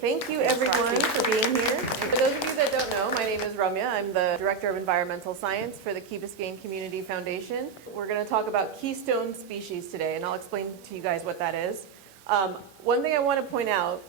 thank you everyone for being here. And for those of you that don't know, my name is Rumya. I'm the Director of Environmental Science for the Key Biscayne Community Foundation. We're going to talk about Keystone species today, and I'll explain to you guys what that is. One thing I want to point out,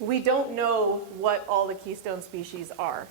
we don't know what all the Keystone species are.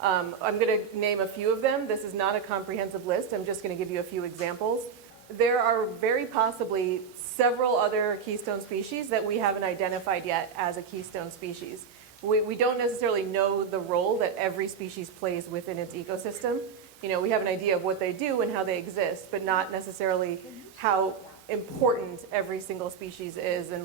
I'm going to name a few of them. This is not a comprehensive list. I'm just going to give you a few examples. There are very possibly several other keystone species that we haven't identified yet as a keystone species. We don't necessarily know the role that every species plays within its ecosystem. You know, we have an idea of what they do and how they exist, but not necessarily how important every single species is, and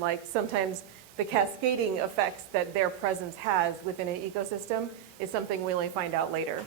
like sometimes the cascading effects that their presence has within an ecosystem is something we only find out later.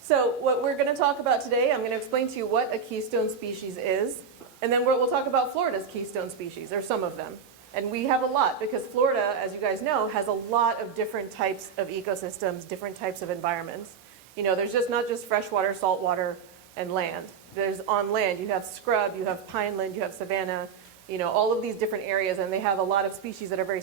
So what we're going to talk about today, I'm going to explain to you what a keystone species is, and then we'll talk about Florida's keystone species, or some of them. And we have a lot, because Florida, as you guys know, has a lot of different types of ecosystems, different types of environments. You know, there's just not just freshwater, saltwater, and land. There's on land, you have scrub, you have pineland, you have savanna, you know, all of these different areas, and they have a lot of species that are very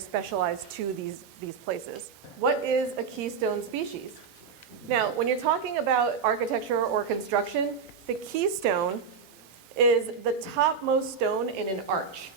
specialized to these places. What is a keystone species? Now, when you're talking about architecture or construction, the keystone is the topmost stone in an arch.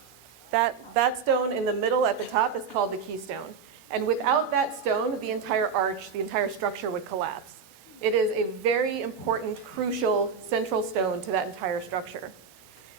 That stone in the middle at the top is called the keystone. And without that stone, the entire arch, the entire structure would collapse. It is a very important, crucial, central stone to that entire structure.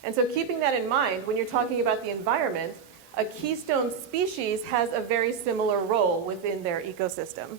And so keeping that in mind, when you're talking about the environment, a keystone species has a very similar role within their ecosystem.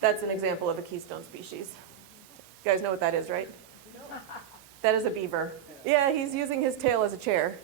That's an example of a keystone species. You guys know what that is, right? That is a beaver. Yeah, he's using his tail as a chair.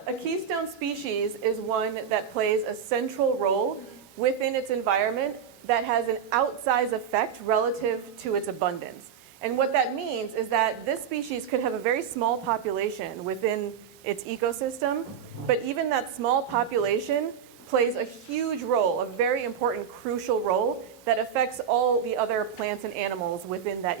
A keystone species is one that plays a central role within its environment that has an outsized effect relative to its abundance. And what that means is that this species could have a very small population within its ecosystem, but even that small population plays a huge role, a very important, crucial role that affects all the other plants and animals within that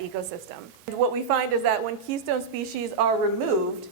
ecosystem. And what we find is that when keystone species are removed,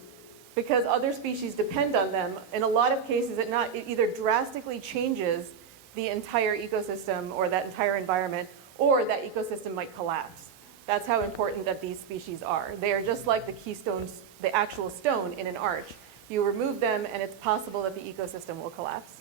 because other species depend on them, in a lot of cases it either drastically changes the entire ecosystem or that entire environment, or that ecosystem might collapse. That's how important that these species are. They are just like the keystones, the actual stone in an arch. You remove them and it's possible that the ecosystem will collapse.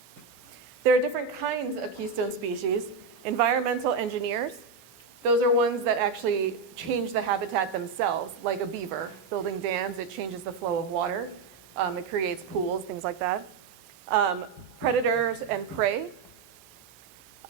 There are different kinds of keystone species. Environmental engineers, those are ones that actually change the habitat themselves, like a beaver. Building dams, it changes the flow of water. It creates pools, things like that. Predators and prey.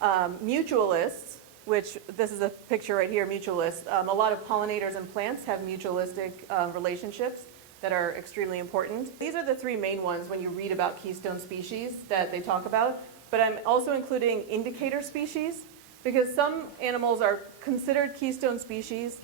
Mutualists, which this is a picture right here, mutualists. A lot of pollinators and plants have mutualistic relationships that are extremely important. These are the three main ones when you read about keystone species that they talk about. But I'm also including indicator species, because some animals are considered keystone species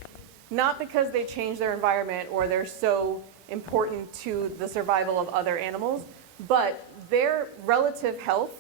not because they change their environment or they're so important to the survival of other animals, but their relative health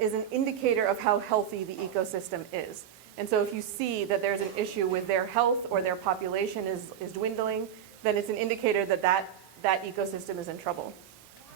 is an indicator of how healthy the ecosystem is. And so if you see that there's an issue with their health or their population is dwindling, then it's an indicator that that ecosystem is in trouble.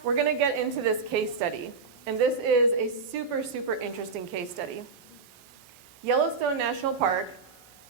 We're going to get into this case study. And this is a super, super interesting case study. Yellowstone National Park,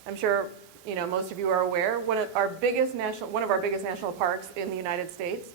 I'm sure you know most of you are aware, one of our biggest national parks in the United States.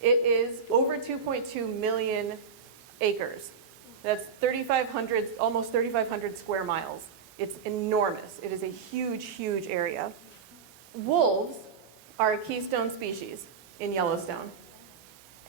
It is over 2.2 million acres. That's almost 3,500 square miles. It's enormous. It is a huge, huge area. Wolves are a keystone species in Yellowstone.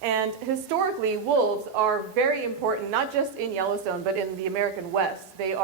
And historically, wolves are very important, not just in Yellowstone, but in the American West. They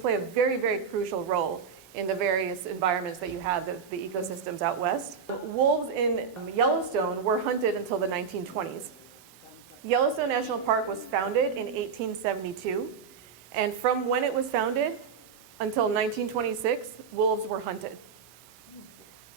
play a very, very crucial role in the various environments that you have, the ecosystems out west. Wolves in Yellowstone were hunted until the 1920s. Yellowstone National Park was founded in 1872, and from when it was founded until 1926, wolves were hunted.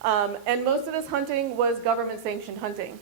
And most of this hunting was government-sanctioned hunting.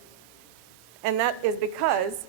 And that is because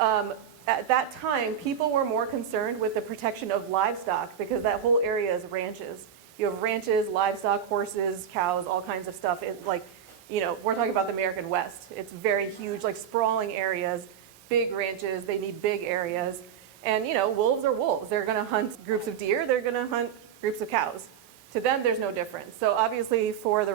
at that time, people were more concerned with the protection of livestock, because that whole area is ranches. You have ranches, livestock, horses, cows, all kinds of stuff. We're talking about the American West. It's very huge, like sprawling areas, big ranches. They need big areas. And, wolves are wolves. They're going to hunt groups of deer. They're going to hunt groups of cows. To them, there's no difference. So obviously, for the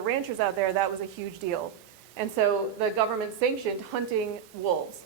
ranchers out there, that was a huge deal. And so the government sanctioned hunting wolves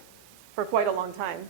for quite a long time.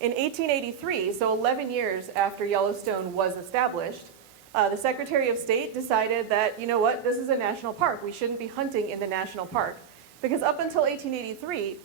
In 1883, so 11 years after Yellowstone was established, the Secretary of State decided that, this is a national park. We shouldn't be hunting in the national park. Because up until 1883,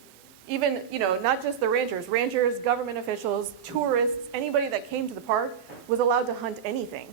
even, not just the ranchers, government officials, tourists, anybody that came to the park was allowed to hunt anything.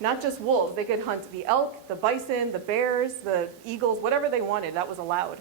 Not just wolves. They could hunt the elk, the bison, the bears, the eagles, whatever they wanted, that was allowed.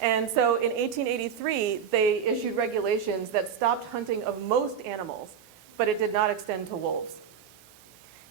And so in 1883, they issued regulations that stopped hunting of most animals, but it did not extend to wolves.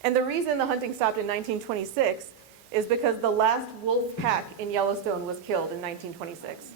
And the reason the hunting stopped in 1926 is because the last wolf pack in Yellowstone was killed in 1926.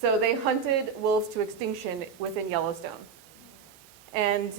So they hunted wolves to extinction within Yellowstone. And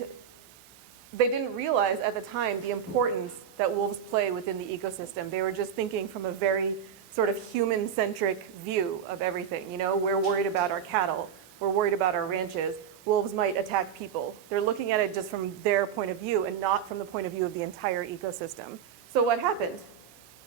they didn't realize at the time the importance that wolves play within the ecosystem. They were just thinking from a very sort of human-centric view of everything. We're worried about our cattle. We're worried about our ranches. Wolves might attack people. They're looking at it just from their point of view and not from the point of view of the entire ecosystem. So what happened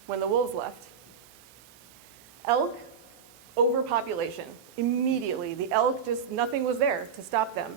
when the wolves left? Elk overpopulation. Immediately, the elk nothing was there to stop them.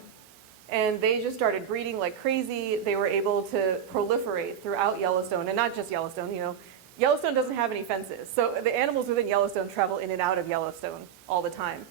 And they just started breeding like crazy. They were able to proliferate throughout Yellowstone, and not just Yellowstone. Yellowstone doesn't have any fences. So the animals within Yellowstone travel in and out of Yellowstone all the time.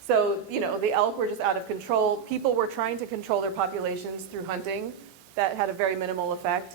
So, the elk were just out of control. People were trying to control their populations through hunting. That had a very minimal effect.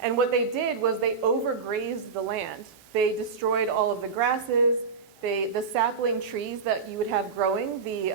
And what they did was they overgrazed the land. They destroyed all of the grasses. The sapling trees that you would have growing, the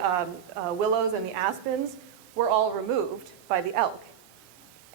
willows and the aspens, were all removed by the elk.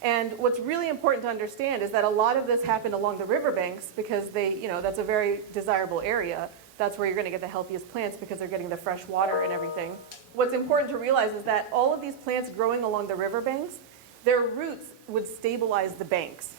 And what's really important to understand is that a lot of this happened along the riverbanks because that's a very desirable area. That's where you're going to get the healthiest plants because they're getting the fresh water and everything. What's important to realize is that all of these plants growing along the riverbanks, their roots would stabilize the banks.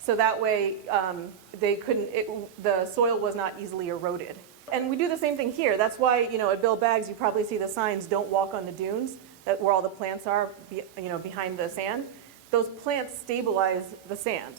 So that way the soil was not easily eroded. And we do the same thing here. That's why, at Bill Baggs, you probably see the signs, "Don't walk on the dunes," where all the plants are, behind the sand. Those plants stabilize the sand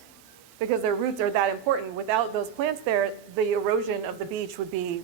because their roots are that important. Without those plants there, the erosion of the beach would be,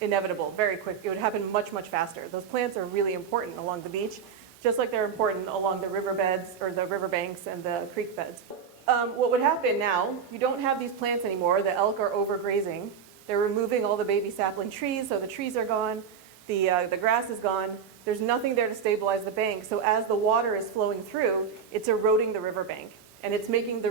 inevitable, very quick. It would happen much, much faster. Those plants are really important along the beach, just like they're important along the riverbeds or the riverbanks and the creek beds. What would happen now, you don't have these plants anymore. The elk are overgrazing. They're removing all the baby sapling trees, so the trees are gone. The grass is gone. There's nothing there to stabilize the bank. So as the water is flowing through, it's eroding the riverbank. And it's making the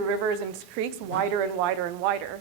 rivers and creeks wider and wider and wider.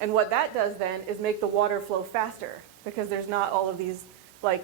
And what that does then is make the water flow faster because there's not all of these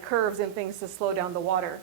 curves and things to slow down the water.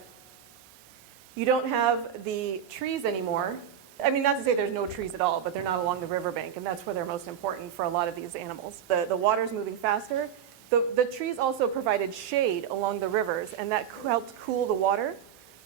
You don't have the trees anymore. I mean, not to say there's no trees at all, but they're not along the riverbank, and that's where they're most important for a lot of these animals. The water's moving faster. The trees also provided shade along the rivers, and that helped cool the water.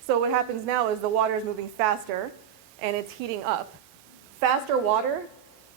So what happens now is the water is moving faster, and it's heating up. Faster water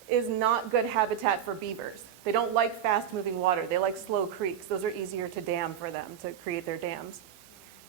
is not good habitat for beavers. They don't like fast-moving water. They like slow creeks. Those are easier to dam for them, to create their dams.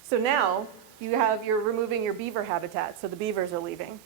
So now you're removing your beaver habitat, so the beavers are leaving.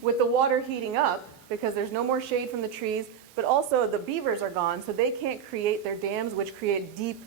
With the water heating up, because there's no more shade from the trees, but also the beavers are gone, so they can't create their dams, which create deep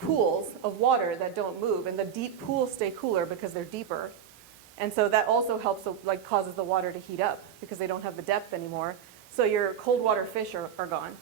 pools of water that don't move. And the deep pools stay cooler because they're deeper. And so that also helps, causes the water to heat up because they don't have the depth anymore. So your cold water fish are gone.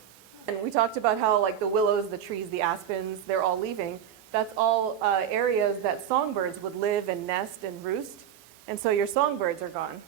And we talked about how the willows, the trees, the aspens, they're all leaving. That's all areas that songbirds would live and nest and roost. And so your songbirds are gone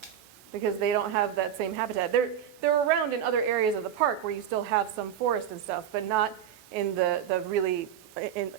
because they don't have that same habitat. They're around in other areas of the park where you still have some forest and stuff, but not in the really,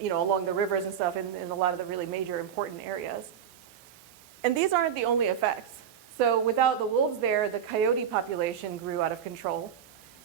along the rivers and stuff in a lot of the really major important areas. And these aren't the only effects. So without the wolves there, the coyote population grew out of control.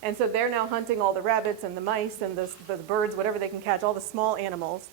And so they're now hunting all the rabbits and the mice and the birds, whatever they can catch, all the small animals.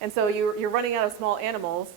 And so you're running out of small animals.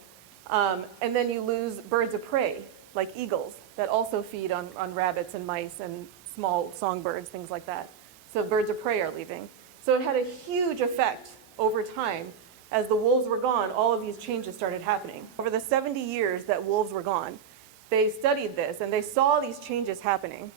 And then you lose birds of prey, like eagles, that also feed on rabbits and mice and small songbirds, things like that. So birds of prey are leaving. So it had a huge effect over time as the wolves were gone, all of these changes started happening. Over the 70 years that wolves were gone, they studied this and they saw these changes happening.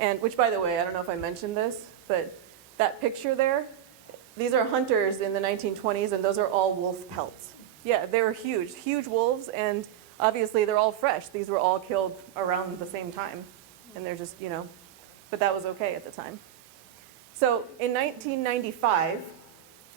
And which, by the way, I don't know if I mentioned this, but that picture there, these are hunters in the 1920s, and those are all wolf pelts. Yeah, they were huge, huge wolves, and obviously they're all fresh. These were all killed around the same time, and they're just, but that was okay at the time. So in 1995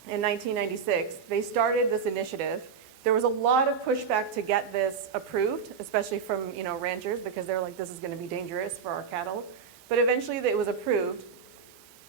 and 1996, they started this initiative. There was a lot of pushback to get this approved, especially from ranchers, because they're like, this is going to be dangerous for our cattle. But eventually it was approved.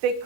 They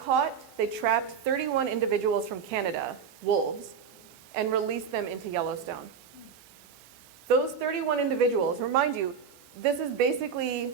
trapped 31 individuals from Canada, wolves, and released them into Yellowstone. Those 31 individuals, remind you, this is basically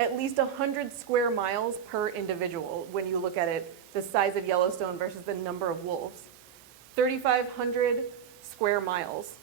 at least 100 square miles per individual when you look at it, the size of Yellowstone versus the number of wolves. 3,500 square miles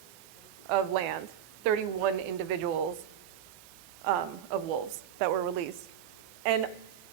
of land, 31 individuals of wolves that were released. And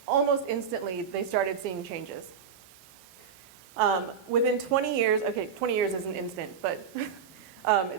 almost instantly, they started seeing changes. Within 20 years, okay, 20 years isn't instant, but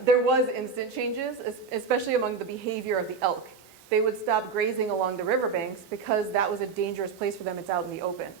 there was instant changes, especially among the behavior of the elk. They would stop grazing along the riverbanks because that was a dangerous place for them. It's out in the open.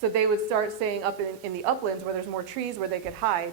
So they would start staying up in the uplands where there's more trees where they could hide.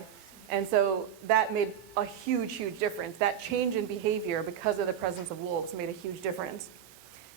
And so that made a huge, huge difference. That change in behavior because of the presence of wolves made a huge difference.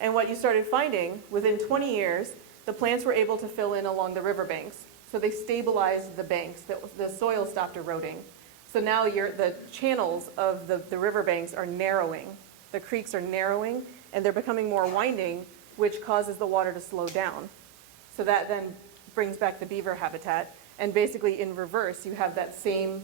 And what you started finding, within 20 years, the plants were able to fill in along the riverbanks. So they stabilized the banks, the soil stopped eroding. So now the channels of the riverbanks are narrowing. The creeks are narrowing, and they're becoming more winding, which causes the water to slow down. So that then brings back the beaver habitat. And basically in reverse, you have that same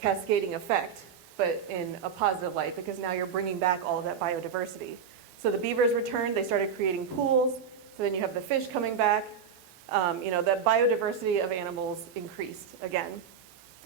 cascading effect, but in a positive light, because now you're bringing back all of that biodiversity. So the beavers returned, they started creating pools, so then you have the fish coming back. That biodiversity of animals increased again.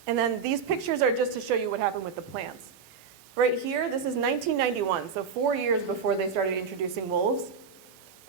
And then these pictures are just to show you what happened with the plants. Right here, this is 1991, so 4 years before they started introducing wolves.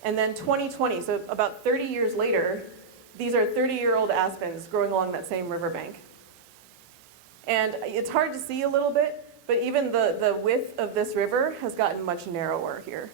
And then 2020, so about 30 years later, these are 30-year-old aspens growing along that same riverbank. And it's hard to see a little bit, but even the width of this river has gotten much narrower here.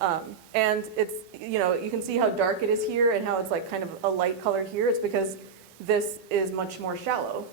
And it's, you can see how dark it is here and how it's like kind of a light color here. It's because this is much more shallow.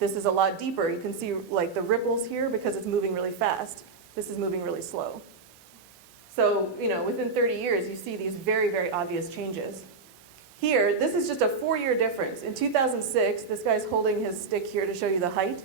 This is a lot deeper. You can see like the ripples here because it's moving really fast. This is moving really slow. So, within 30 years, you see these very, very obvious changes. Here, this is just a 4-year difference. In 2006, this guy's holding his stick here to show you the height.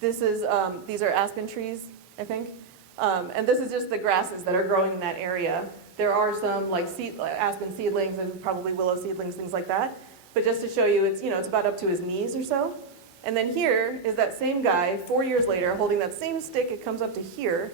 This is, these are aspen trees, I think. And this is just the grasses that are growing in that area. There are some like aspen seedlings and probably willow seedlings, things like that. But just to show you, it's, it's about up to his knees or so. And then here is that same guy, 4 years later, holding that same stick. It comes up to here.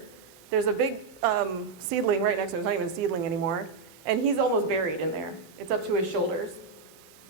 There's a big seedling right next to him. It's not even a seedling anymore. And he's almost buried in there. It's up to his shoulders.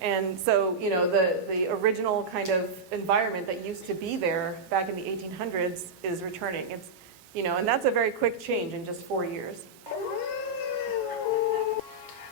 And so, the original kind of environment that used to be there back in the 1800s is returning. It's, and that's a very quick change in just 4 years.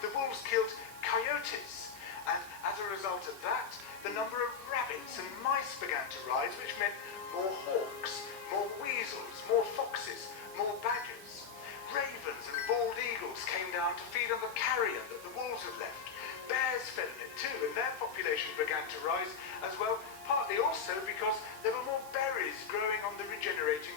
The wolves killed coyotes, and as a result of that, the number of rabbits and mice began to rise, which meant more hawks, more weasels, more foxes, more badgers. Ravens and bald eagles came down to feed on the carrion that the wolves had left. Bears fed on it too, and their population began to rise as well, partly also because there were more berries growing on the regenerating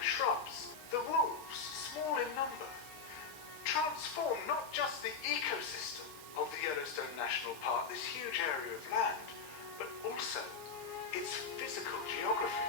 shrubs. The wolves, small in number, transformed not just the ecosystem of the Yellowstone National Park, this huge area of land, but also its physical geography.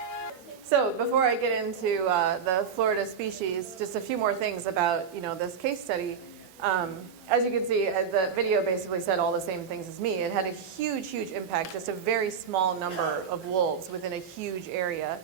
So before I get into the Florida species, just a few more things about this case study. As you can see, the video basically said all the same things as me. It had a huge, huge impact, just a very small number of wolves within a huge area.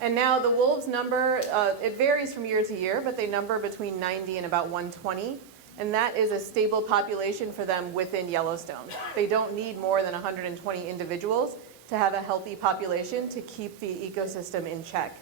And now the wolves number, it varies from year to year, but they number between 90 and about 120. And that is a stable population for them within Yellowstone. They don't need more than 120 individuals to have a healthy population to keep the ecosystem in check.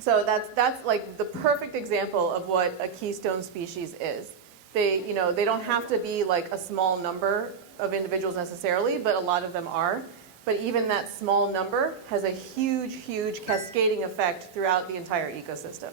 So that's like the perfect example of what a keystone species is. They don't have to be like a small number of individuals necessarily, but a lot of them are. but even that small number has a huge, huge cascading effect throughout the entire ecosystem.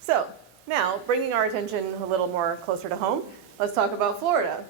So now, bringing our attention a little more closer to home, let's talk about Florida.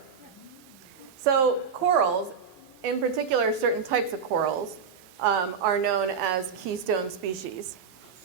So corals, in particular certain types of corals, are known as keystone species.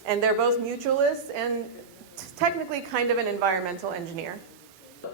And they're both mutualists and technically kind of an environmental engineer.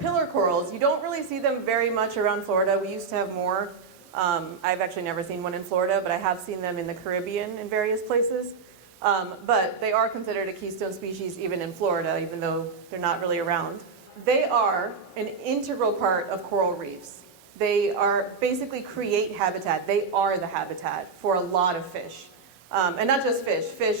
Pillar corals, you don't really see them very much around Florida. We used to have more. I've actually never seen one in Florida, but I have seen them in the Caribbean in various places. But they are considered a keystone species even in Florida, even though they're not really around. They are an integral part of coral reefs. They are basically create habitat. They are the habitat for a lot of fish. And not just fish,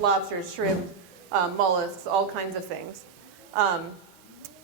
lobsters, shrimp, mollusks, all kinds of things.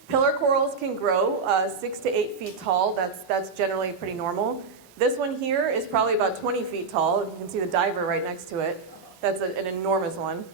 Pillar corals can grow 6 to 8 feet tall. That's generally pretty normal. This one here is probably about 20 feet tall. You can see the diver right next to it. That's an enormous one.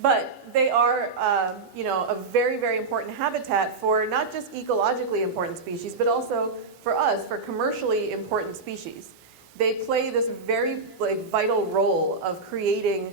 But they are, a very, very important habitat for not just ecologically important species, but also for us, for commercially important species. They play this very vital role of creating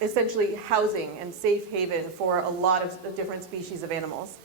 essentially housing and safe haven for a lot of different species of animals.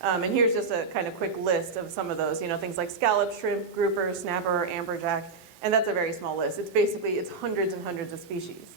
And here's just a kind of quick list of some of those, things like scallop, shrimp, grouper, snapper, amberjack, and that's a very small list. It's hundreds and hundreds of species.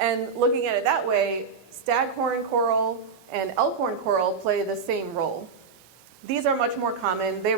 And looking at it that way, staghorn coral and elkhorn coral play the same role. These are much more common. They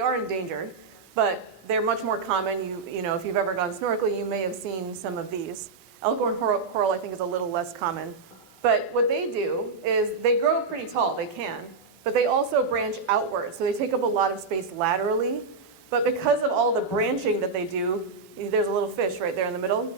are endangered, but they're much more common. If you've ever gone snorkeling, you may have seen some of these. Elkhorn coral, I think, is a little less common. But what they do is they grow pretty tall, they can, but they also branch outwards. So they take up a lot of space laterally. But because of all the branching that they do, there's a little fish right there in the middle,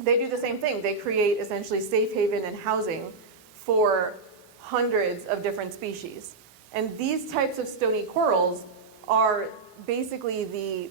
they do the same thing. They create essentially safe haven and housing for hundreds of different species. And these types of stony corals are basically the,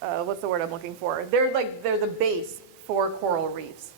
what's the word I'm looking for? They're the base for coral reefs.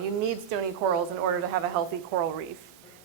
You need stony corals in order to have a healthy coral reef.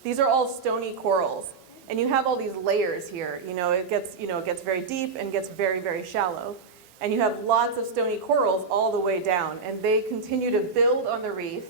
These are all stony corals. And you have all these layers here. It gets very deep and gets very, very shallow. And you have lots of stony corals all the way down, and they continue to build on the reef,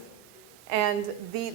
and they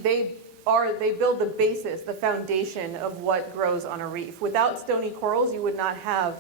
build the basis, the foundation of what grows on a reef. Without stony corals, you would not have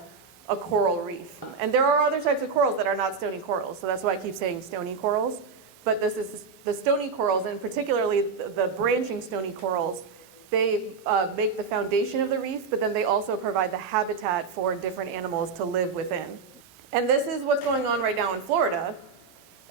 a coral reef. And there are other types of corals that are not stony corals, so that's why I keep saying stony corals. But this is the stony corals, and particularly the branching stony corals. They make the foundation of the reef, but then they also provide the habitat for different animals to live within. And this is what's going on right now in Florida.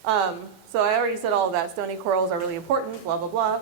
So I already said all of that. Stony corals are really important, blah, blah, blah.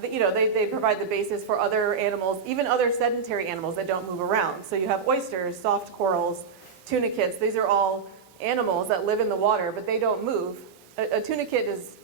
They provide the basis for other animals, even other sedentary animals that don't move around. So you have oysters, soft corals, tunicates. These are all animals that live in the water, but they don't move. A tunicate is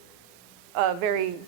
a very,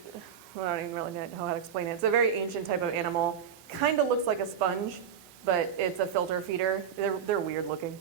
I don't even really know how to explain it. It's a very ancient type of animal. Kind of looks like a sponge, but it's a filter feeder. They're weird looking.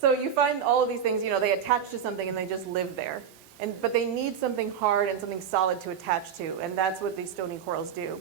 So you find all of these things, they attach to something and they just live there. But they need something hard and something solid to attach to, and that's what these stony corals do.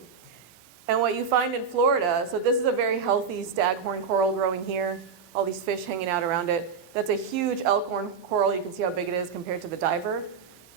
And what you find in Florida, so this is a very healthy staghorn coral growing here, all these fish hanging out around it. That's a huge elkhorn coral. You can see how big it is compared to the diver.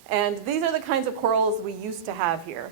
And these are the kinds of corals we used to have here.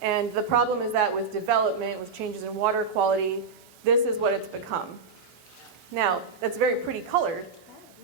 And the problem is that with development, with changes in water quality, this is what it's become. Now, that's very pretty colored,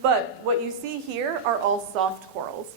but what you see here are all soft corals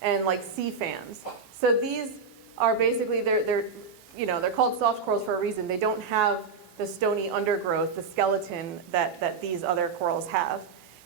and like sea fans. So these are basically, they're called soft corals for a reason. They don't have the stony undergrowth, the skeleton that these other corals have.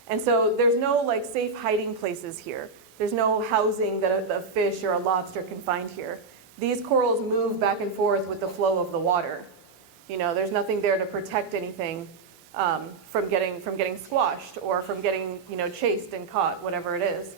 And so there's no safe hiding places here. There's no housing that a fish or a lobster can find here. These corals move back and forth with the flow of the water. There's nothing there to protect anything from getting squashed or from getting chased and caught, whatever it is.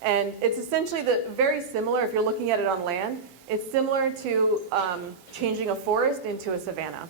And it's essentially very similar, if you're looking at it on land, it's similar to changing a forest into a savanna.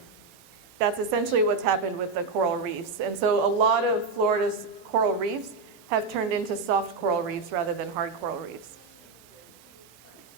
That's essentially what's happened with the coral reefs. And so a lot of Florida's coral reefs have turned into soft coral reefs rather than hard coral reefs.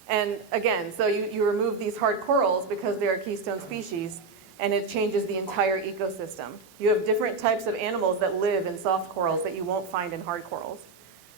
And again, so you remove these hard corals because they're a keystone species, and it changes the entire ecosystem. You have different types of animals that live in soft corals that you won't find in hard corals.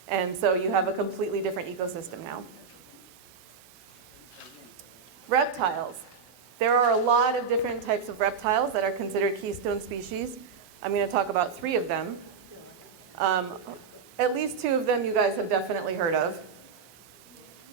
And so you have a completely different ecosystem now. Reptiles. There are a lot of different types of reptiles that are considered keystone species. I'm going to talk about 3 of them. At least 2 of them you guys have definitely heard of.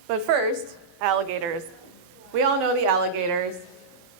But first, alligators. We all know the alligators.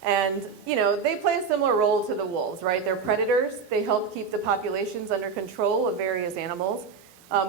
And, you know, they play a similar role to the wolves, right? They're predators. They help keep the populations under control of various animals.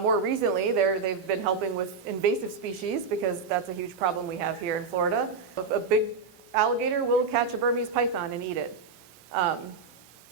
More recently, they've been helping with invasive species because that's a huge problem we have here in Florida. A big alligator will catch a Burmese python and eat it.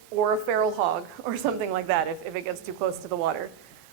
Or a feral hog or something like that if it gets too close to the water.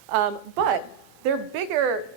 But their bigger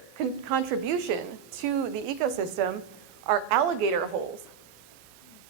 contribution to the ecosystem are alligator holes.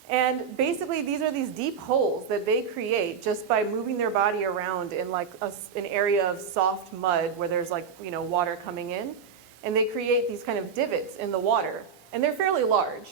And basically, these are these deep holes that they create just by moving their body around in like an area of soft mud where there's like, you know, water coming in. And they create these kind of divots in the water. And they're fairly large.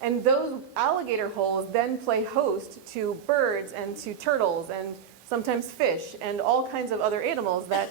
And those alligator holes then play host to birds and to turtles and sometimes fish and all kinds of other animals that,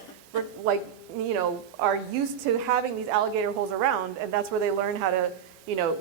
like, you know, are used to having these alligator holes around. And that's where they learn how to, you know,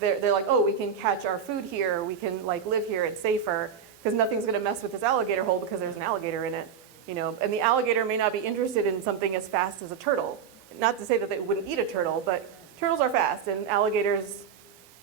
they're like, oh, we can catch our food here, we can like live here, it's safer, because nothing's going to mess with this alligator hole because there's an alligator in it, you know. And the alligator may not be interested in something as fast as a turtle. Not to say that they wouldn't eat a turtle, but turtles are fast, and alligators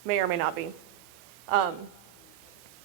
may or may not be.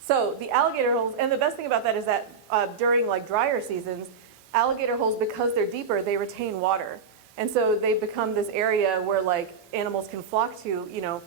So the alligator holes, and the best thing about that is that during like drier seasons, alligator holes, because they're deeper, they retain water. And so they become this area where like animals can flock to, you know,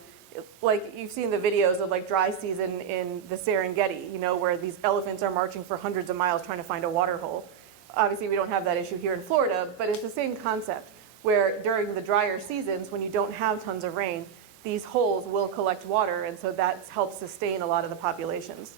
like you've seen the videos of like dry season in the Serengeti, you know, where these elephants are marching for hundreds of miles trying to find a water hole. Obviously we don't have that issue here in Florida, but it's the same concept where during the drier seasons when you don't have tons of rain, these holes will collect water, and so that helps sustain a lot of the populations.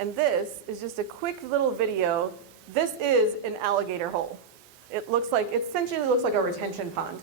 And this is just a quick little video. This is an alligator hole. It essentially looks like a retention pond.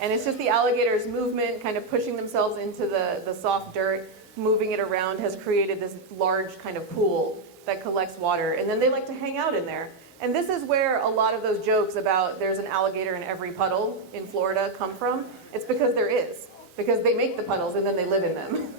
And it's just the alligators' movement, kind of pushing themselves into the soft dirt, moving it around, has created this large kind of pool that collects water. And then they like to hang out in there. And this is where a lot of those jokes about there's an alligator in every puddle in Florida come from. It's because there is. Because they make the puddles and then they live in them.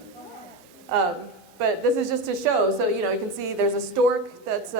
But this is just to show. So, you know, you can see there's a stork that's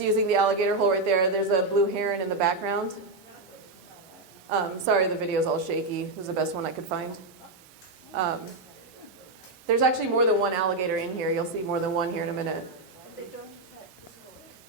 using the alligator hole right there. There's a blue heron in the background. Sorry, the video's all shaky. It was the best one I could find. There's actually more than one alligator in here. You'll see more than one here in a minute.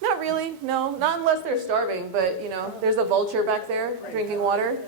Not really, no. Not unless they're starving, but, you know, there's a vulture back there drinking water.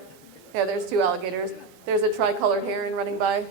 Yeah, there's 2 alligators. There's a tricolored heron running by.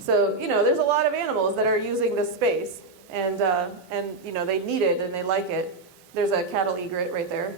So, you know, there's a lot of animals that are using this space. And you know, they need it and they like it. There's a cattle egret right there.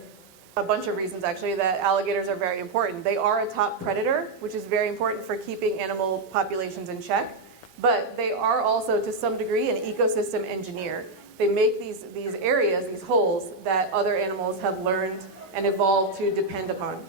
A bunch of reasons, actually, that alligators are very important. They are a top predator, which is very important for keeping animal populations in check. But they are also, to some degree, an ecosystem engineer. They make these areas, these holes, that other animals have learned and evolved to depend upon.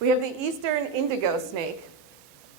We have the eastern indigo snake.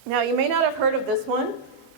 Now, you may not have heard of this one.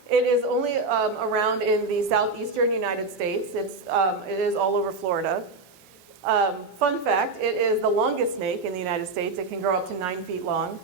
It is only around in the southeastern United States. It is all over Florida. Fun fact, it is the longest snake in the United States. It can grow up to 9 feet long.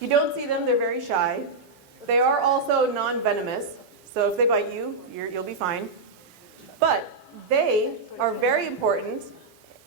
You don't see them, they're very shy. They are also non-venomous, so if they bite you, you'll be fine. But they are very important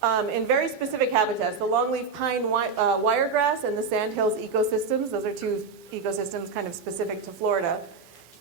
in very specific habitats. The longleaf pine wiregrass and the sandhills ecosystems, those are 2 ecosystems kind of specific to Florida.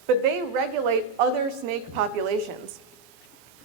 But they regulate other snake populations.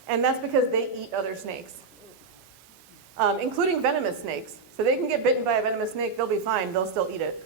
And that's because they eat other snakes. Including venomous snakes. So they can get bitten by a venomous snake, they'll be fine, they'll still eat it.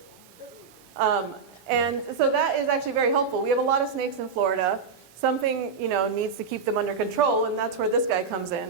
And so that is actually very helpful. We have a lot of snakes in Florida. Something, you know, needs to keep them under control, and that's where this guy comes in.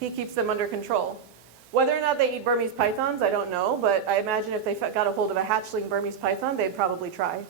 He keeps them under control. Whether or not they eat Burmese pythons, I don't know, but I imagine if they got a hold of a hatchling Burmese python, they'd probably try.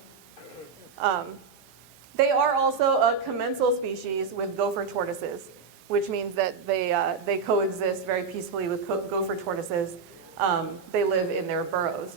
They are also a commensal species with gopher tortoises, which means that they coexist very peacefully with gopher tortoises. They live in their burrows.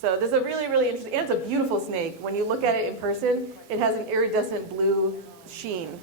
So this is a really, really interesting, and it's a beautiful snake. When you look at it in person, it has an iridescent blue sheen.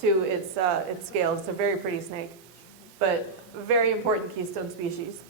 to its scales. It's a very pretty snake, but very important keystone species.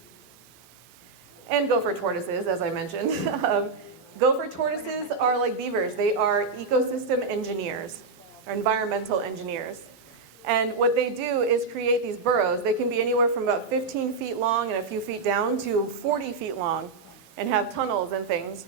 And gopher tortoises, as I mentioned. Gopher tortoises are like beavers. They are ecosystem engineers, or environmental engineers. And what they do is create these burrows. They can be anywhere from about 15 feet long and a few feet down to 40 feet long and have tunnels and things.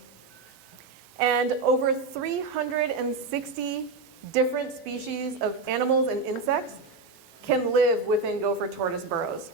And over 360 different species of animals and insects can live within gopher tortoise burrows.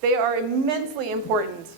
They are immensely important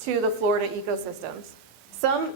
to the Florida ecosystems.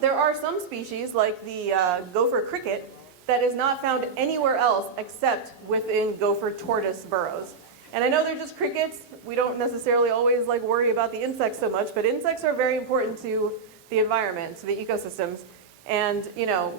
There are some species, like the gopher cricket, that is not found anywhere else except within gopher tortoise burrows. And I know they're just crickets. We don't necessarily always worry about the insects so much, but insects are very important to the environment, to the ecosystems. And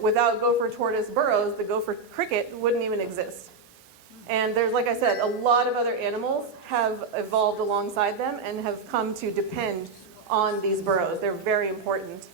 without gopher tortoise burrows, the gopher cricket wouldn't even exist. And there's, like I said, a lot of other animals have evolved alongside them and have come to depend on these burrows. They're very important.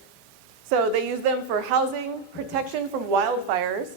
So they use them for housing, protection from wildfires,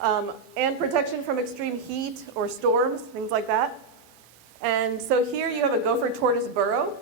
and protection from extreme heat or storms, things like that. And so here you have a gopher tortoise burrow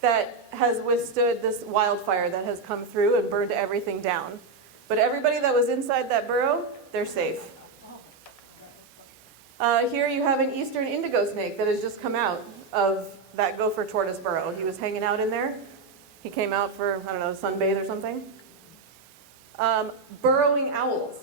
that has withstood this wildfire that has come through and burned everything down. But everybody that was inside that burrow, they're safe. Here you have an eastern indigo snake that has just come out of that gopher tortoise burrow. He was hanging out in there. He came out for, I don't know, sunbathe or something. Burrowing owls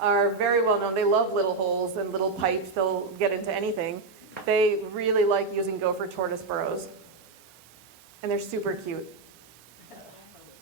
are very well known. They love little holes and little pipes. They'll get into anything. They really like using gopher tortoise burrows. And they're super cute.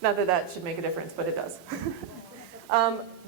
Not that that should make a difference, but it does.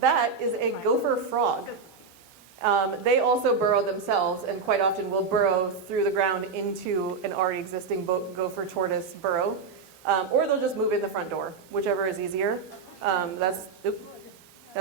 That is a gopher frog. They also burrow themselves and quite often will burrow through the ground into an already existing gopher tortoise burrow. Or they'll just move in the front door, whichever is easier. That's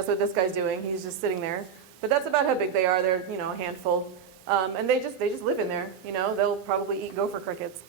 what this guy's doing. He's just sitting there. But that's about how big they are. They're, a handful. And they just live in there. They'll probably eat gopher crickets.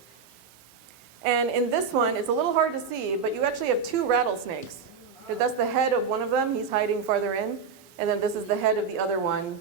And in this one, it's a little hard to see, but you actually have two rattlesnakes. That's the head of one of them. He's hiding farther in. And then this is the head of the other one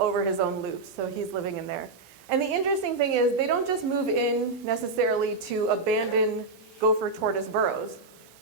over his own loops. So he's living in there. And the interesting thing is they don't just move in necessarily to abandon gopher tortoise burrows.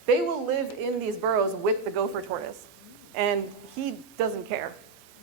They will live in these burrows with the gopher tortoise. And he doesn't care.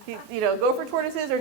Gopher tortoises are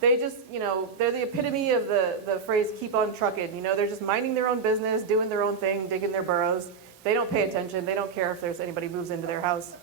they're the epitome of the phrase keep on trucking. They're just minding their own business, doing their own thing, digging their burrows. They don't pay attention. They don't care if there's anybody moves into their house.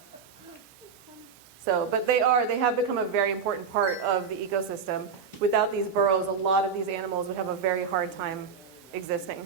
But they have become a very important part of the ecosystem. Without these burrows, a lot of these animals would have a very hard time existing.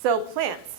So plants.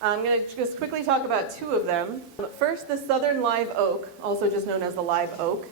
I'm going to just quickly talk about two of them. First, the southern live oak, also just known as the live oak.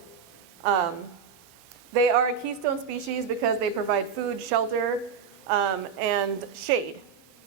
They are a keystone species because they provide food, shelter, and shade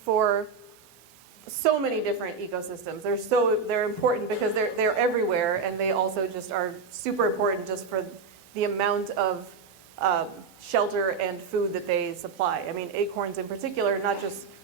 for so many different ecosystems. They're important because they're everywhere, and they also just are super important just for the amount of shelter and food that they supply. I mean, acorns in particular,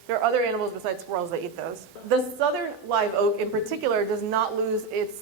there are other animals besides squirrels that eat those. The southern live oak in particular does not lose its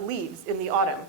leaves in the autumn.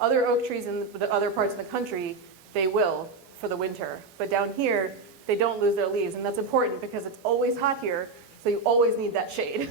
Other oak trees in the other parts of the country, they will for the winter. But down here, they don't lose their leaves, and that's important because it's always hot here, so you always need that shade.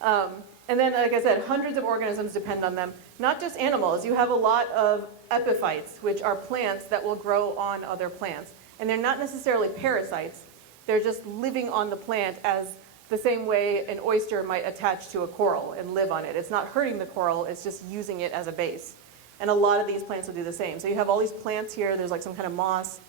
And then, like I said, hundreds of organisms depend on them. Not just animals. You have a lot of epiphytes, which are plants that will grow on other plants. And they're not necessarily parasites. They're just living on the plant as the same way an oyster might attach to a coral and live on it. It's not hurting the coral, it's just using it as a base. And a lot of these plants will do the same. So you have all these plants here. There's some kind of moss.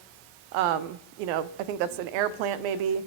I think that's an air plant maybe.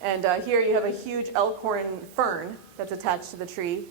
And here you have a huge elkhorn fern that's attached to the tree.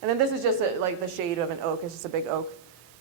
And then this is just like the shade of an oak. It's just a big oak.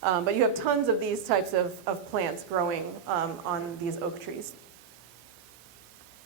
But you have tons of these types of plants growing on these oak trees.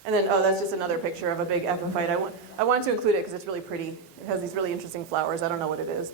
And then, that's just another picture of a big epiphyte. I want to include it because it's really pretty. It has these really interesting flowers. I don't know what it is,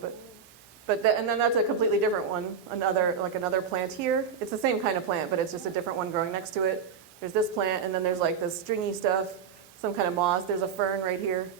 and then that's a completely different one. Another plant here. It's the same kind of plant, but it's just a different one growing next to it. There's this plant, and then there's this stringy stuff, some kind of moss. There's a fern right here.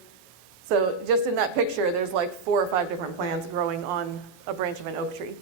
So just in that picture, there's 4 or 5 different plants growing on a branch of an oak tree.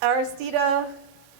Aristida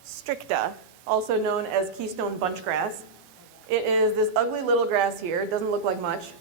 stricta, also known as Keystone bunchgrass. It is this ugly little grass here. It doesn't look like much.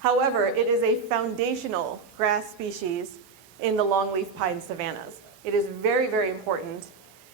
However, it is a foundational grass species in the longleaf pine savannas. It is very, very important.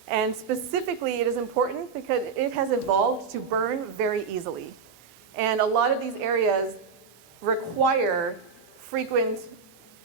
And specifically, it is important because it has evolved to burn very easily. And a lot of these areas require frequent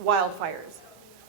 wildfires.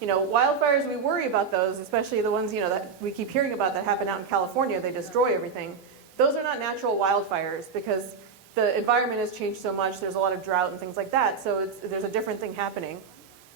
Wildfires, we worry about those, especially the ones, that we keep hearing about that happen out in California. They destroy everything. Those are not natural wildfires because the environment has changed so much. There's a lot of drought and things like that, so there's a different thing happening.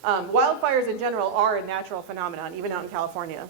Wildfires in general are a natural phenomenon, even out in California,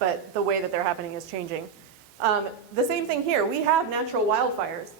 but the way that they're happening is changing. The same thing here. We have natural wildfires,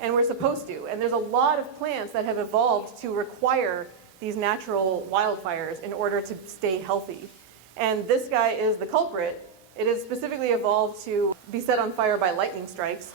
and we're supposed to, and there's a lot of plants that have evolved to require these natural wildfires in order to stay healthy. And this guy is the culprit. It is specifically evolved to be set on fire by lightning strikes.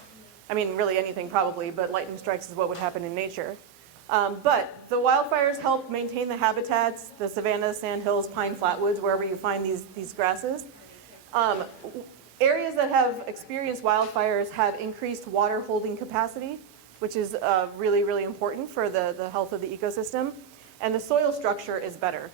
I mean, really anything probably, but lightning strikes is what would happen in nature. But the wildfires help maintain the habitats, the savannas, sandhills, pine flatwoods, wherever you find these grasses. Areas that have experienced wildfires have increased water holding capacity, which is really, really important for the health of the ecosystem. And the soil structure is better.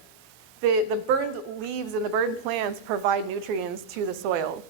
The burned leaves and the burned plants provide nutrients to the soil.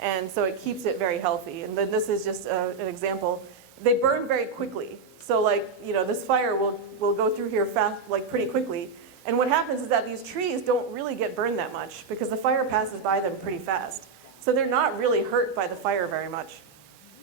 And so it keeps it very healthy. And then this is just an example. They burn very quickly. So this fire will go through here fast, pretty quickly. And what happens is that these trees don't really get burned that much because the fire passes by them pretty fast. So they're not really hurt by the fire very much.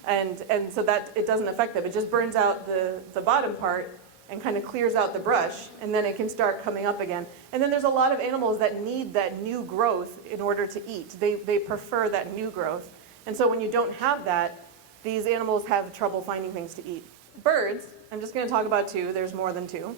And so that it doesn't affect them. It just burns out the bottom part and kind of clears out the brush, and then it can start coming up again. And then there's a lot of animals that need that new growth in order to eat. They prefer that new growth. And so when you don't have that, these animals have trouble finding things to eat. Birds, I'm just going to talk about two. There's more than two.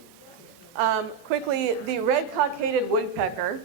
Quickly, the red-cockaded woodpecker.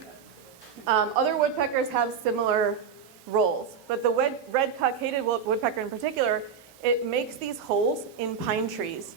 Other woodpeckers have similar roles, but the red-cockaded woodpecker in particular, it makes these holes in pine trees.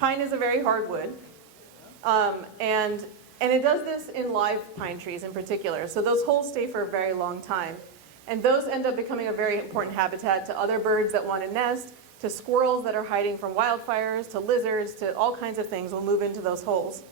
Pine is a very hard wood, and it does this in live pine trees in particular. So those holes stay for a very long time. And those end up becoming a very important habitat to other birds that want to nest, to squirrels that are hiding from wildfires, to lizards, to all kinds of things will move into those holes.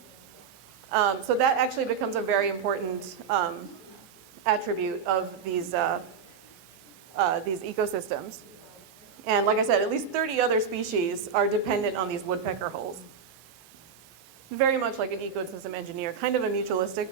So that actually becomes a very important attribute of these ecosystems. And like I said, at least 30 other species are dependent on these woodpecker holes. Very much like an ecosystem engineer, kind of a mutualistic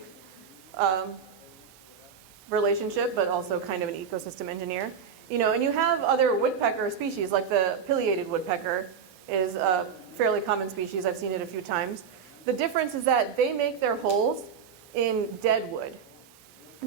relationship, but also kind of an ecosystem engineer. And you have other woodpecker species, like the pileated woodpecker is a fairly common species. I've seen it a few times. The difference is that they make their holes in dead wood.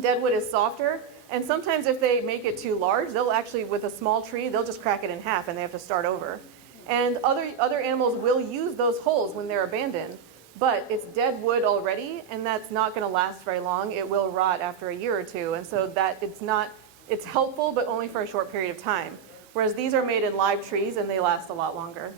Dead wood is softer. And sometimes if they make it too large, they'll actually, with a small tree, they'll just crack it in half and they have to start over. And other animals will use those holes when they're abandoned, but it's dead wood already, and that's not going to last very long. It will rot after a year or two, and so that it's helpful, but only for a short period of time. Whereas these are made in live trees and they last a lot longer.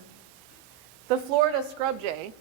The Florida scrub jay,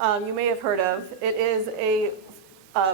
you may have heard of. It is a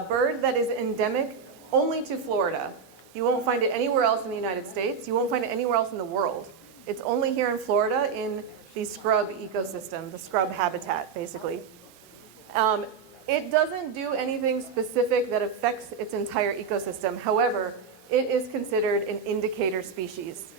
bird that is endemic only to Florida. You won't find it anywhere else in the United States. You won't find it anywhere else in the world. It's only here in Florida in the scrub ecosystem, the scrub habitat, basically. It doesn't do anything specific that affects its entire ecosystem. However, it is considered an indicator species.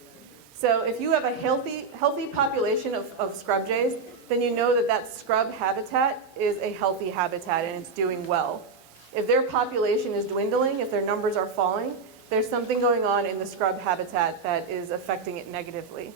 So if you have a healthy population of scrub jays, then you know that scrub habitat is a healthy habitat and it's doing well. If their population is dwindling, if their numbers are falling, there's something going on in the scrub habitat that is affecting it negatively.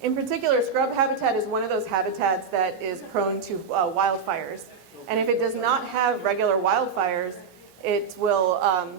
In particular, scrub habitat is one of those habitats that is prone to wildfires. And if it does not have regular wildfires, it will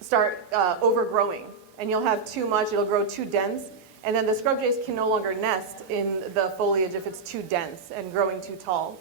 start overgrowing. And you'll have too much, it'll grow too dense. And then the scrub jays can no longer nest in the foliage if it's too dense and growing too tall.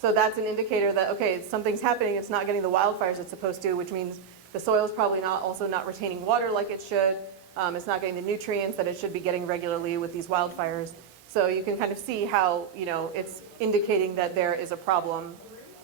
So that's an indicator that, okay, something's happening, it's not getting the wildfires it's supposed to, which means the soil is probably also not retaining water like it should. It's not getting the nutrients that it should be getting regularly with these wildfires. So you can kind of see how, it's indicating that there is a problem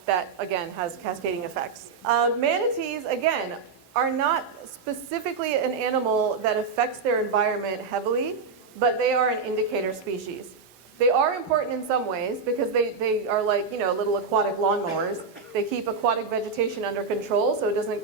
that, again, has cascading effects. Manatees, again, are not specifically an animal that affects their environment heavily, but they are an indicator species. They are important in some ways because they are like, little aquatic lawnmowers. They keep aquatic vegetation under control so it doesn't,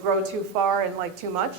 grow too far and like too much.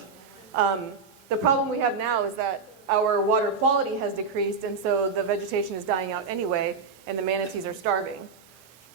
The problem we have now is that our water quality has decreased, and so the vegetation is dying out anyway, and the manatees are starving.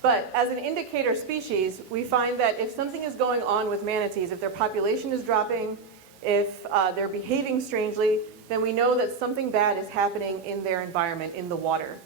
But as an indicator species, we find that if something is going on with manatees, if their population is dropping, if they're behaving strangely, then we know that something bad is happening in their environment, in the water.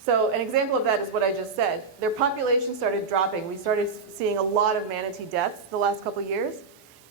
So an example of that is what I just said. Their population started dropping. We started seeing a lot of manatee deaths the last couple of years.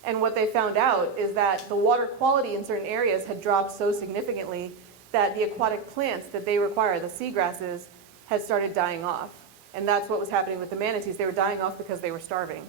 And what they found out is that the water quality in certain areas had dropped so significantly that the aquatic plants that they require, the seagrasses, had started dying off. And that's what was happening with the manatees. They were dying off because they were starving.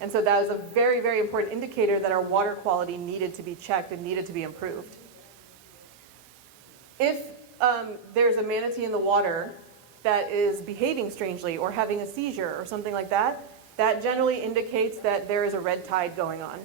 And so that was a very, very important indicator that our water quality needed to be checked and needed to be improved. If there's a manatee in the water that is behaving strangely or having a seizure or something like that, that generally indicates that there is a red tide going on.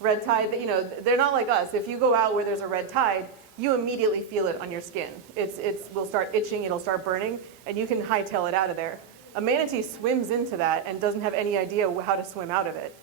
Red tide, they're not like us. If you go out where there's a red tide, you immediately feel it on your skin. It will start itching, it'll start burning, and you can hightail it out of there. A manatee swims into that and doesn't have any idea how to swim out of it.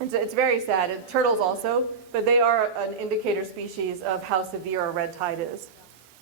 It's very sad. And turtles also, but they are an indicator species of how severe a red tide is.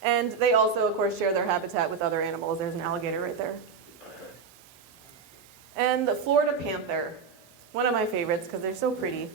And they also, of course, share their habitat with other animals. There's an alligator right there. And the Florida panther, one of my favorites because they're so pretty.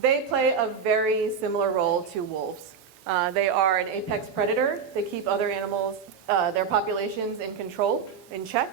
They play a very similar role to wolves. They are an apex predator. They keep other animals, their populations in control, in check,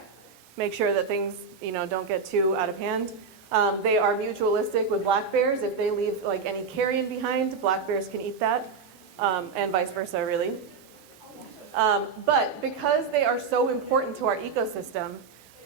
make sure that things don't get too out of hand. They are mutualistic with black bears. If they leave like any carrion behind, black bears can eat that, and vice versa, really. But because they are so important to our ecosystem,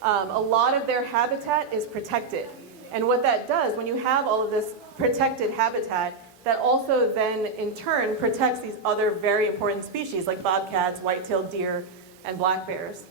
a lot of their habitat is protected. And what that does, when you have all of this protected habitat, that also then in turn protects these other very important species like bobcats, white-tailed deer, and black bears.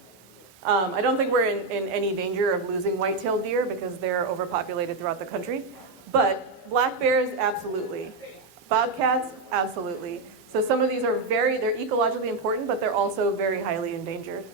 I don't think we're in any danger of losing white-tailed deer because they're overpopulated throughout the country. But black bears, absolutely. Bobcats, absolutely. So some of these are they're ecologically important, but they're also very highly endangered.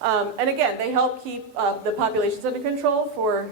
And again, they help keep the populations under control for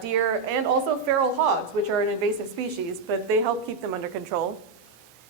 deer and also feral hogs, which are an invasive species, but they help keep them under control.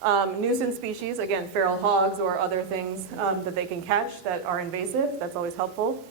Nuisance species, again, feral hogs or other things that they can catch that are invasive, that's always helpful.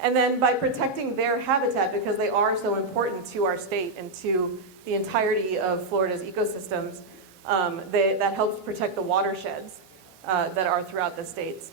And then by protecting their habitat, because they are so important to our state and to the entirety of Florida's ecosystems, that helps protect the watersheds that are throughout the states.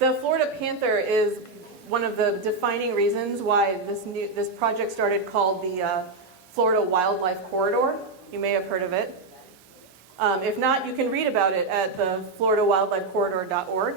The Florida panther is one of the defining reasons why this project started called the Florida Wildlife Corridor. You may have heard of it. If not, you can read about it at the floridawildlifecorridor.org.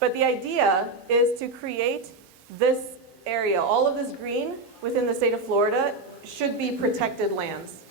But the idea is to create this area, all of this green within the state of Florida should be protected lands.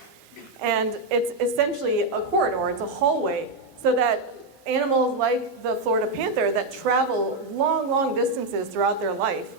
And it's essentially a corridor, it's a hallway, so that animals like the Florida panther that travel long, long distances throughout their life,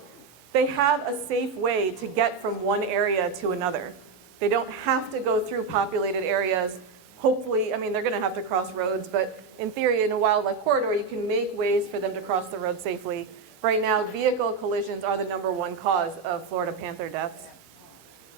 they have a safe way to get from one area to another. They don't have to go through populated areas. Hopefully, they're going to have to cross roads, but in theory, in a wildlife corridor, you can make ways for them to cross the road safely. Right now, vehicle collisions are the #1 cause of Florida panther deaths.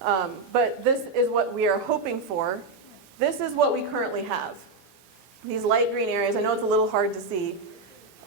But this is what we are hoping for. This is what we currently have. These light green areas, I know it's a little hard to see.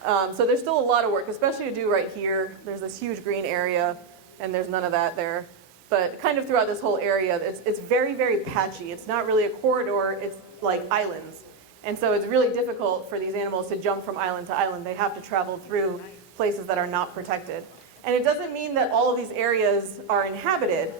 So there's still a lot of work, especially to do right here. There's this huge green area, and there's none of that there. But kind of throughout this whole area, it's very, very patchy. It's not really a corridor, it's like islands. And so it's really difficult for these animals to jump from island to island. They have to travel through places that are not protected. And it doesn't mean that all of these areas are inhabited,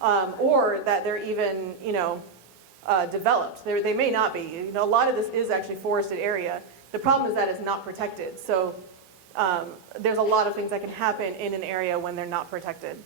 or that they're even, developed. They may not be. A lot of this is actually forested area. The problem is that it's not protected. So there's a lot of things that can happen in an area when they're not protected.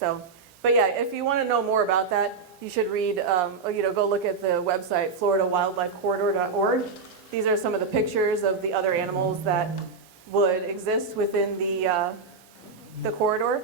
But yeah, if you want to know more about that, you should read, go look at the website, floridawildlifecorridor.org. These are some of the pictures of the other animals that would exist within the corridor.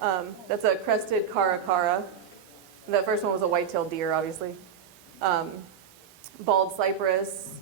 That's a crested caracara. That first one was a white-tailed deer, obviously. Bald cypress,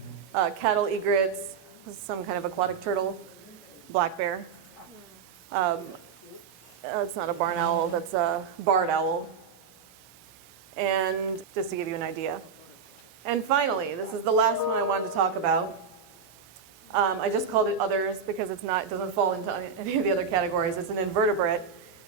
cattle egrets, some kind of aquatic turtle, black bear. That's not a barn owl, that's a barred owl. And just to give you an idea. And finally, this is the last one I wanted to talk about. I just called it others because it doesn't fall into any of the other categories. It's an invertebrate,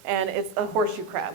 and it's a horseshoe crab.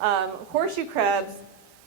Horseshoe crabs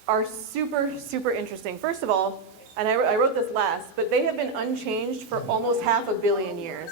are super, super interesting. First of all, and I wrote this last, but they have been unchanged for almost 500 million years.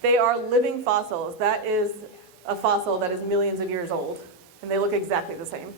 They are living fossils. That is a fossil that is millions of years old, and they look exactly the same.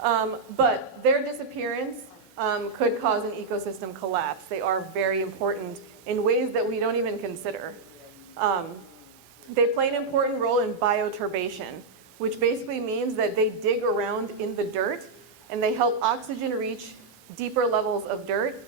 But their disappearance could cause an ecosystem collapse. They are very important in ways that we don't even consider. They play an important role in bioturbation, which basically means that they dig around in the dirt and they help oxygen reach deeper levels of dirt.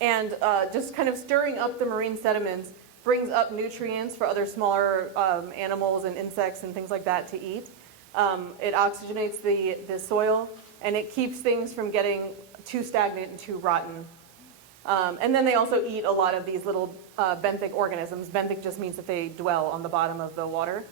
Just kind of stirring up the marine sediments brings up nutrients for other smaller animals and insects and things like that to eat. It oxygenates the soil, and it keeps things from getting too stagnant and too rotten. And then they also eat a lot of these little benthic organisms. Benthic just means that they dwell on the bottom of the water,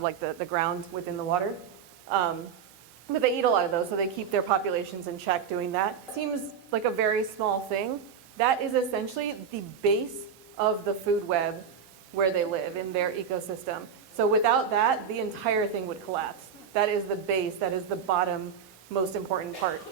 like the ground within the water. But they eat a lot of those, so they keep their populations in check doing that. It seems like a very small thing. That is essentially the base of the food web where they live in their ecosystem. So without that, the entire thing would collapse. That is the base, that is the bottom most important part.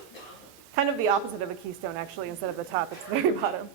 Kind of the opposite of a keystone, actually. Instead of the top, it's the very bottom.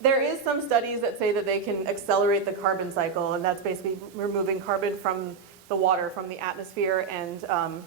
There is some studies that say that they can accelerate the carbon cycle, and that's basically removing carbon from the water, from the atmosphere, and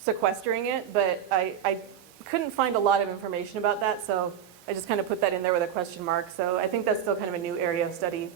sequestering it. But I couldn't find a lot of information about that, so I just kind of put that in there with a question mark. So I think that's still kind of a new area of study.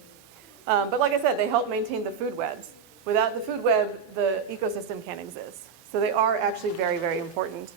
But like I said, they help maintain the food webs. Without the food web, the ecosystem can't exist. So they are actually very, very important.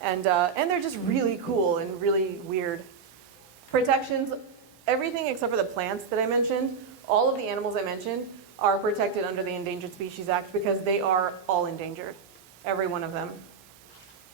And they're just really cool and really weird. Protections, everything except for the plants that I mentioned, all of the animals I mentioned are protected under the Endangered Species Act because they are all endangered, every one of them.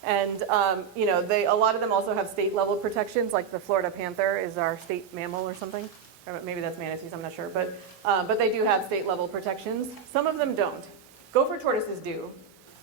And a lot of them also have state level protections, like the Florida panther is our state mammal or something. Or maybe that's manatees, I'm not sure. But they do have state level protections. Some of them don't. Gopher tortoises do.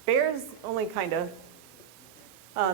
Bears only kind of.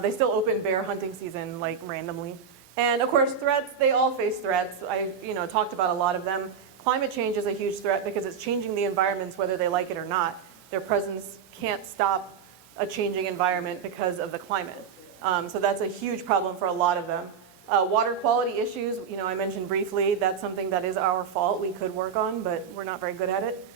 They still open bear hunting season like randomly. And of course threats, they all face threats. I talked about a lot of them. Climate change is a huge threat because it's changing the environments whether they like it or not. Their presence can't stop a changing environment because of the climate. So that's a huge problem for a lot of them. Water quality issues, I mentioned briefly, that's something that is our fault. We could work on, but we're not very good at it.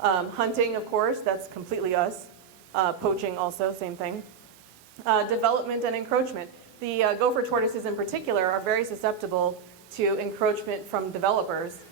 Hunting, of course, that's completely us. Poaching also, same thing. Development and encroachment. The gopher tortoises in particular are very susceptible to encroachment from developers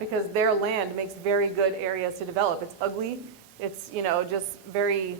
because their land makes very good areas to develop. It's ugly, it's just very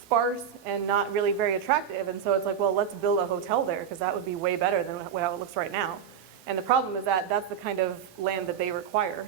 sparse and not really very attractive, and so it's like, well, let's build a hotel there because that would be way better than how it looks right now. And the problem is that that's the kind of land that they require.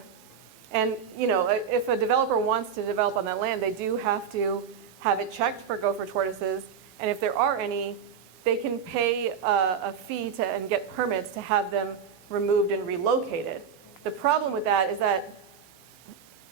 And if a developer wants to develop on that land, they do have to have it checked for gopher tortoises, and if there are any, they can pay a fee and get permits to have them removed and relocated. The problem with that is that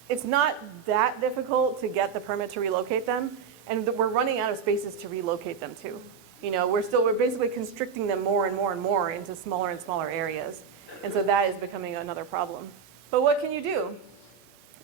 it's not that difficult to get the permit to relocate them, and we're running out of spaces to relocate them to. We're basically constricting them more and more and more into smaller and smaller areas. And so that is becoming another problem. But what can you do?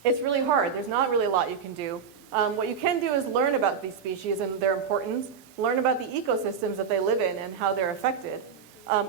It's really hard. There's not really a lot you can do. What you can do is learn about these species and their importance, learn about the ecosystems that they live in and how they're affected.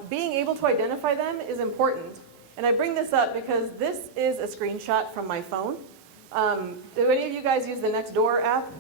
Being able to identify them is important. And I bring this up because this is a screenshot from my phone. Do any of you guys use the Nextdoor app?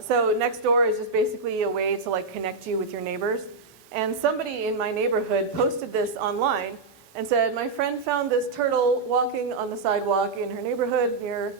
So Nextdoor is just basically a way to connect you with your neighbors. And somebody in my neighborhood posted this online and said, my friend found this turtle walking on the sidewalk in her neighborhood near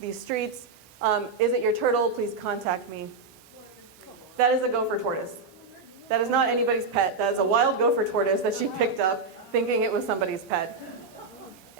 these streets. Is it your turtle? Please contact me. That is a gopher tortoise. That is not anybody's pet. That is a wild gopher tortoise that she picked up thinking it was somebody's pet.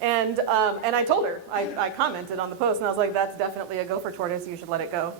And I told her, I commented on the post, and I was like, that's definitely a gopher tortoise, you should let it go.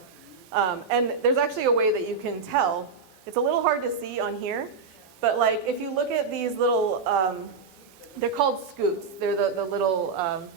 And there's actually a way that you can tell. It's a little hard to see on here, but like if you look at these little, they're called scoots. They're the little,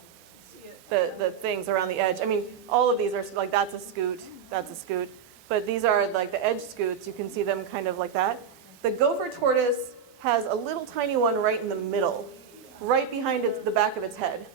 the things around the edge. I mean, all of these are like, that's a scoot, that's a scoot. But these are like the edge scoots. You can see them kind of like that. The gopher tortoise has a little tiny one right in the middle, right behind the back of its head.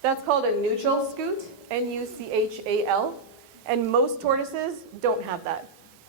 That's called a nuchal scoot, N-U-C-H-A-L. And most tortoises don't have that.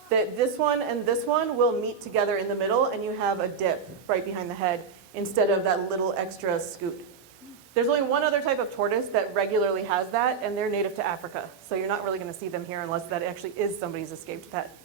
This one and this one will meet together in the middle, and you have a dip right behind the head instead of that little extra scoot. There's only one other type of tortoise that regularly has that, and they're native to Africa. So you're not really going to see them here unless that actually is somebody's escaped pet.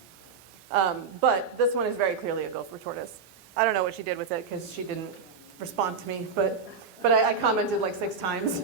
But this one is very clearly a gopher tortoise. I don't know what she did with it because she didn't respond to me, but I commented like 6 times.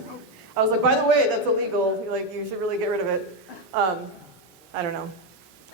I was like, by the way, that's illegal. Like, you should really get rid of it. I don't know.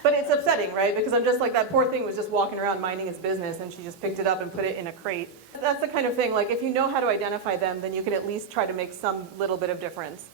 But it's upsetting, right? Because I'm just like, that poor thing was just walking around minding its business, and she just picked it up and put it in a crate. That's the kind of thing, like if you know how to identify them, then you can at least try to make some little bit of difference.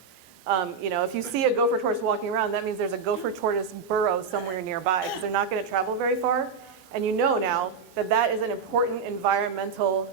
You know, if you see a gopher tortoise walking around, that means there's a gopher tortoise burrow somewhere nearby, because they're not going to travel very far. And you know now that that is an important environmental,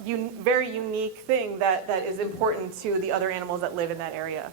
very unique thing that is important to the other animals that live in that area.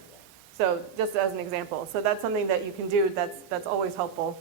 So just as an example. So that's something that you can do that's always helpful.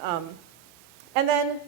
And then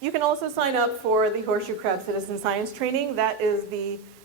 you can also sign up for the Horseshoe Crab Citizen Science Training. That is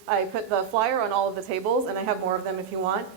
I put the flyer on all of the tables, and I have more of them if you want.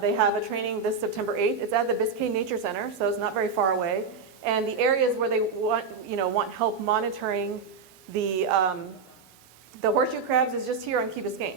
They have a training this September 8th. It's at the Biscayne Nature Center, so it's not very far away. And the areas where they want help monitoring the horseshoe crabs is just here on Key Biscayne.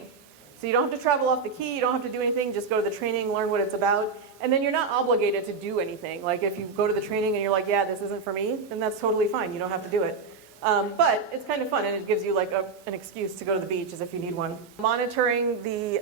So you don't have to travel off the key, you don't have to do anything, just go to the training, learn what it's about, and then you're not obligated to do anything. Like if you go to the training and you're like, yeah, this isn't for me, then that's totally fine, you don't have to do it. But it's kind of fun, and it gives you like an excuse to go to the beach as if you need one. Monitoring the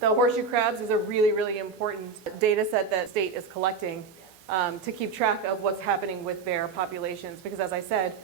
horseshoe crabs is a really, really important data set that state is collecting to keep track of what's happening with their populations, because as I said,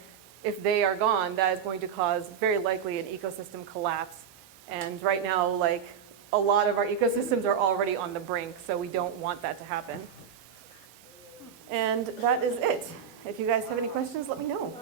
if they are gone, that is going to cause very likely an ecosystem collapse. And right now, like, a lot of our ecosystems are already on the brink, so we don't want that to happen. And that is it. If you guys have any questions, let me know.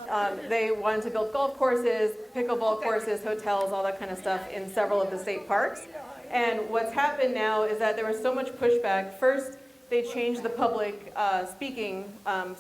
They wanted to build golf courses, pickleball courses, hotels, all that kind of stuff in several of the state parks. And what's happened now is that there was so much pushback. First, they changed the public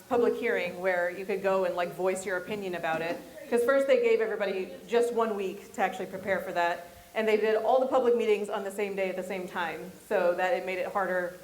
public hearing where you could go and like voice your opinion about it. Because first they gave everybody just 1 week to actually prepare for that. And they did all the public meetings on the same day at the same time, so that it made it harder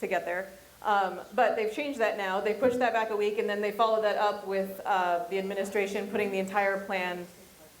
to get there. But they've changed that now. They pushed that back a week, and then they followed that up with the administration putting the entire plan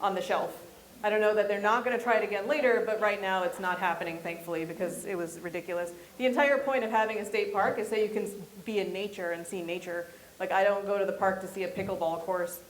on the shelf. I don't know that they're not going to try it again later, but right now it's not happening, thankfully, because it was ridiculous. The entire point of having a state park is so you can be in nature and see nature. Like, I don't go to the park to see a pickleball course.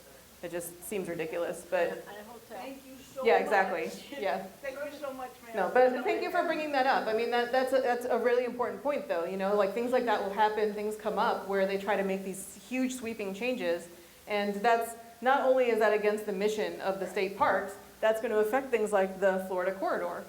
It just seems ridiculous, but... Thank you so yeah, much. exactly. Yeah. Thank you so much, ma'am. No, but thank you for bringing that up. I mean, that's a really important point, though. You know, like things like that will happen, things come up where they try to make these huge sweeping changes, and that's not only is that against the mission of the state parks, that's going to affect things like the Florida corridor,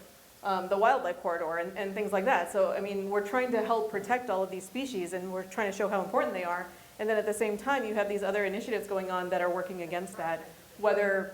the wildlife corridor, and things like that. So, I mean, we're trying to help protect all of these species, and we're trying to show how important they are. And then at the same time, you have these other initiatives going on that are working against that, whether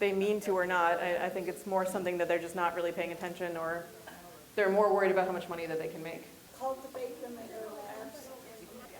they mean to or not. I think it's more something that they're just not really paying attention, or they're more worried about how much money that they can make. Cultivate them in their labs.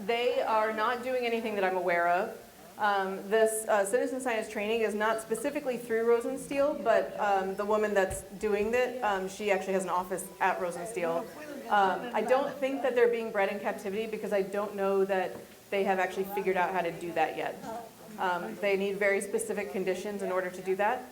They are not doing anything that I'm aware of. This citizen science training is not specifically through Rosenstiel, but the woman that's doing it, she actually has an office at Rosenstiel. I don't think that they're being bred in captivity because I don't know that they have actually figured out how to do that yet. They need very specific conditions in order to do that.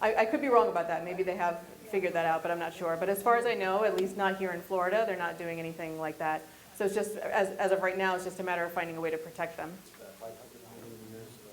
I could be wrong about that. Maybe they have figured that out, but I'm not sure. But as far as I know, at least not here in Florida, they're not doing anything like that. So it's just, as of right now, it's just a matter of finding a way to protect them. 500 million years ago.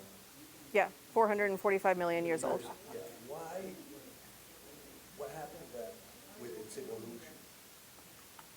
Yeah, 445 million years old. Yeah. What happened to that with its evolution?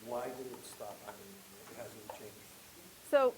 Why did it stop? I mean, it hasn't changed. So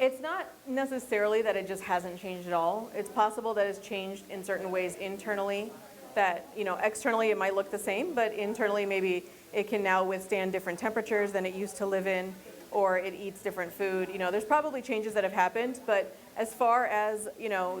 it's not necessarily that it just hasn't changed at all. It's possible that it's changed in certain ways internally. that, externally it might look the same, but internally maybe it can now withstand different temperatures than it used to live in, or it eats different food. There's probably changes that have happened, but as far as,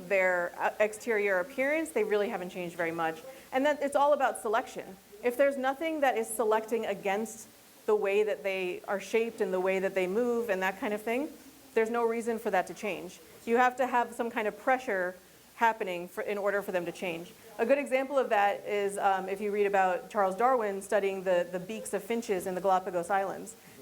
their exterior appearance, they really haven't changed very much. And that it's all about selection. If there's nothing that is selecting against the way that they are shaped and the way that they move and that kind of thing, there's no reason for that to change. You have to have some kind of pressure happening in order for them to change. A good example of that is if you read about Charles Darwin studying the beaks of finches in the Galapagos Islands.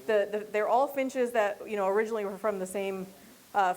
They're all finches that originally were from the same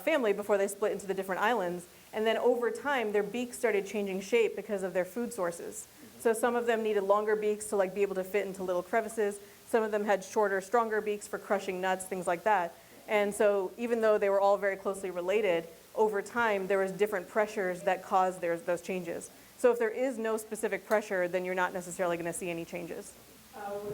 family before they split into the different islands. And then over time, their beaks started changing shape because of their food sources. So some of them needed longer beaks to be able to fit into little crevices. Some of them had shorter, stronger beaks for crushing nuts, things like that. And so even though they were all very closely related, over time there was different pressures that caused those changes. So if there is no specific pressure, then you're not necessarily going to see any changes. What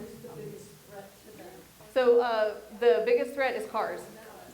is the biggest threat to them? So the biggest threat is cars.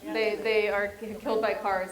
They are killed by cars.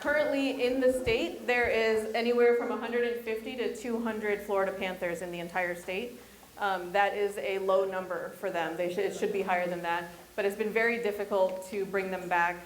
Currently in the state, there is anywhere from 150 to 200 Florida panthers in the entire state. That is a low number for them. It should be higher than that, but it's been very difficult to bring them back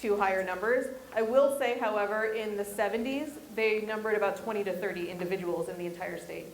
to higher numbers. I will say, however, in the 70s, they numbered about 20 to 30 individuals in the entire state.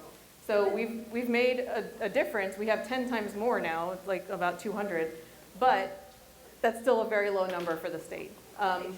So we've made a difference. We have 10 times more now, like about 200, but that's still a very low number for the state. I'm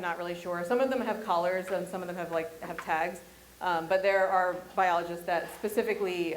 not really sure. Some of them have collars and some of them have tags, but there are biologists that specifically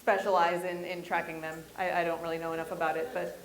specialize in tracking them. I don't really know enough about it, but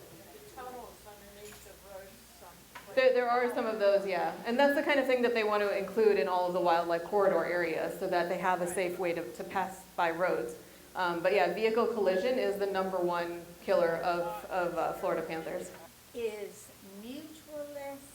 Tunnels underneath the road someplace. there are some of those, yeah. And that's the kind of thing that they want to include in all of the wildlife corridor areas so that they have a safe way to pass by roads. But yeah, vehicle collision is the #1 killer of Florida panthers. Is mutualist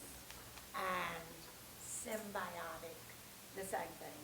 and symbiotic the same thing?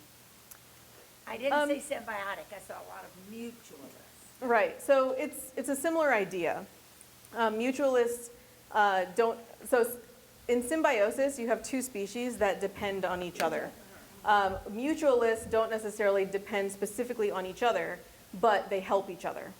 I didn't say symbiotic, I saw a lot of mutualists. Right, so it's a similar idea. Mutualists don't, so in symbiosis you have two species that depend on each other. Mutualists don't necessarily depend specifically on each other, but they help each other.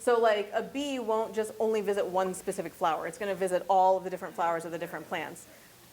So like a bee won't just only visit one specific flower, it's going to visit all of the different flowers of the different plants.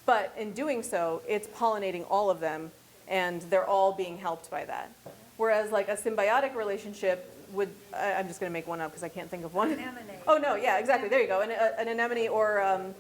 But in doing so, it's pollinating all of them, and they're all being helped by that. Whereas like a symbiotic relationship would, I'm just going to make one up because I can't think of one. Anemone. Oh no, yeah, exactly, there you go. An anemone or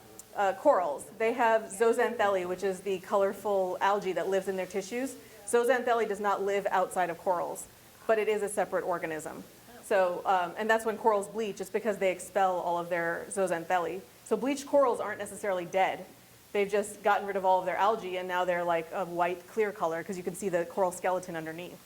corals, they have zooxanthellae, which is the colorful algae that lives in their tissues. Zooxanthellae does not live outside of corals, but it is a separate organism. So, and that's when corals bleach, it's because they expel all of their zooxanthellae. So bleached corals aren't necessarily dead. They've just gotten rid of all of their algae, and now they're like a white, clear color, because you can see the coral skeleton underneath.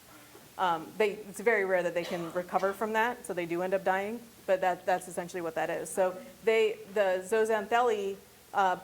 It's very rare that they can recover from that, so they do end up dying, but that's essentially what that is. So the zooxanthellae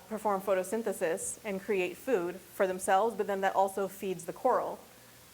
perform photosynthesis and create food for themselves, but then that also feeds the coral.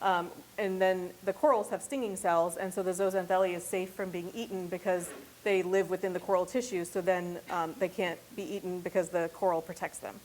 And then the corals have stinging cells, and so the zooxanthellae is safe from being eaten because they live within the coral tissue, so then they can't be eaten because the coral protects them.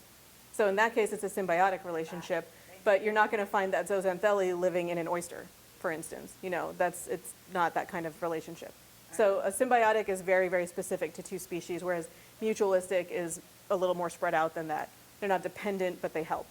So in that case, it's a symbiotic relationship, but you're not going to find that zooxanthellae living in an oyster, for instance. It's not that kind of relationship. So a symbiotic is very, very specific to two species, whereas mutualistic is a little more spread out than that. They're not dependent, but they help.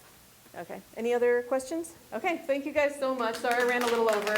Okay, any other questions? Okay, thank you guys so much. Sorry I ran a little over.